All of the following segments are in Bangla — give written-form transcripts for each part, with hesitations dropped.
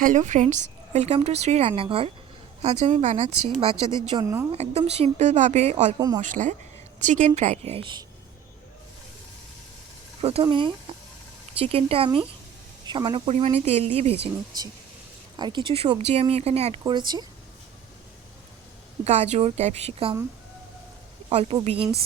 Hello friends, welcome to Shri রান্নাঘর। আজ আমি বানাচ্ছি বাচ্চাদের জন্য একদম সিম্পলভাবে অল্প মশলায় চিকেন ফ্রাইড রাইস। প্রথমে চিকেনটা আমি সামান্য পরিমাণে তেল দিয়ে ভেজে নিচ্ছি। আর কিছু সবজি আমি এখানে অ্যাড করেছি, গাজর, ক্যাপসিকাম, অল্প বিনস।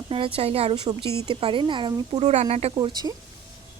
আপনারা চাইলে আরও সবজি দিতে পারেন। আর আমি পুরো রান্নাটা করছি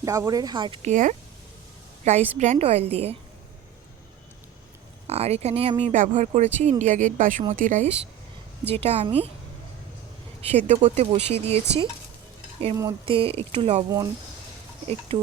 ডাবরের heart care rice bran oil দিয়ে। আর এখানে আমি ব্যবহার করেছি ইন্ডিয়া গেট বাসমতি রাইস, যেটা আমি সেদ্ধ করতে বসিয়ে দিয়েছি। এর মধ্যে একটু লবণ, একটু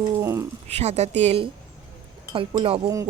সাদা তেল, অল্প লবঙ্গ,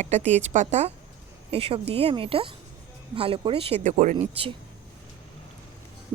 একটা তেজপাতা, এসব দিয়ে আমি এটা ভালো করে সেদ্ধ করে নিচ্ছি।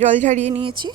জল ঝরিয়ে নিয়েছি,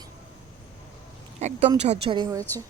একদম ঝরঝরে হয়েছে।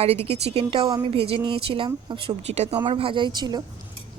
আর এদিকে চিকেনটাও আমি ভেজে নিয়েছিলাম, আর সবজিটা তো আমার ভাজাই ছিল।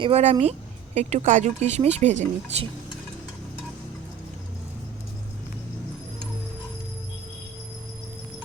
এবার আমি একটু কাজু কিশমিশ ভেজে নিচ্ছি।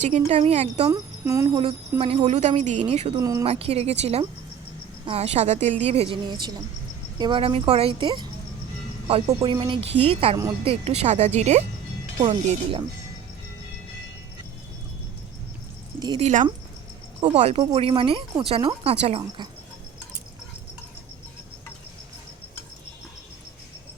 চিকেনটা আমি একদম নুন হলুদ হলুদ আমি দিইনি, শুধু নুন মাখিয়ে রেখেছিলাম, সাদা তেল দিয়ে ভেজে নিয়েছিলাম। এবার আমি কড়াইতে অল্প পরিমাণে ঘি, তার মধ্যে একটু সাদা জিরে ফোড়ন দিয়ে দিলাম খুব অল্প পরিমাণে কুচানো কাঁচা লঙ্কা।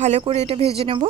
ভালো করে এটা ভেজে নেব।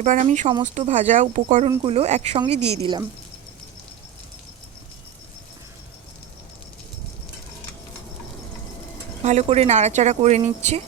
এবার আমি সমস্ত ভাজা উপকরণগুলো একসঙ্গে দিয়ে দিলাম। ভালো করে নাড়াচাড়া করে নিচ্ছি।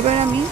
এবার আমি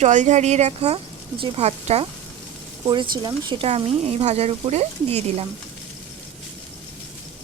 জল ঝরিয়ে রাখা যে ভাতটা করেছিলাম, সেটা আমি এই ভাজার উপরে দিয়ে দিলাম।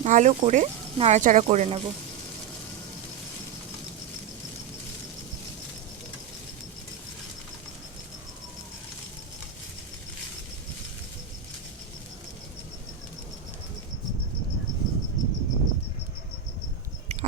ভালো করে নাড়াচাড়া করে নেব।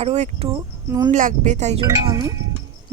আরও একটু নুন লাগবে, তাই জন্য আমি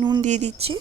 নুন দিয়ে দিচ্ছি।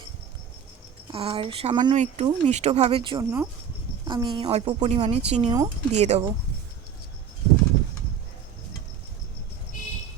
আর সামান্য একটু মিষ্ট ভাবের জন্য আমি অল্প পরিমাণে চিনিও দিয়ে দেবো।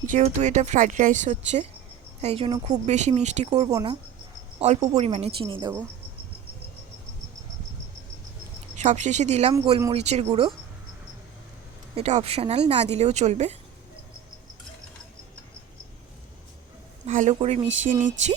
যেহেতু এটা ফ্রাইড রাইস হচ্ছে, তাই জন্য খুব বেশি মিষ্টি করব না, অল্প পরিমাণে চিনি দেবো। সবশেষে দিলাম গোলমরিচের গুঁড়ো, এটা অপশনাল, না দিলেও চলবে। ভালো করে মিশিয়ে নিচ্ছি।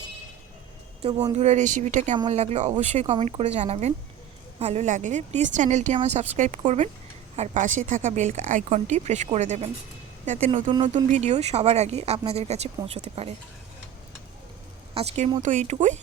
তো বন্ধুরা, রেসিপিটা কেমন লাগলো অবশ্যই কমেন্ট করে জানাবেন। ভালো লাগলে প্লিজ চ্যানেলটি আমার সাবস্ক্রাইব করবেন, আর পাশে থাকা বেল আইকনটি প্রেস করে দেবেন, যাতে নতুন নতুন ভিডিও সবার আগে আপনাদের কাছে পৌঁছতে পারে। আজকের মতো এইটুকুই।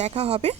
দেখা হবে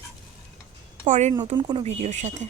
পরের নতুন কোনো ভিডিওর সাথে।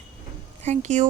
Thank you.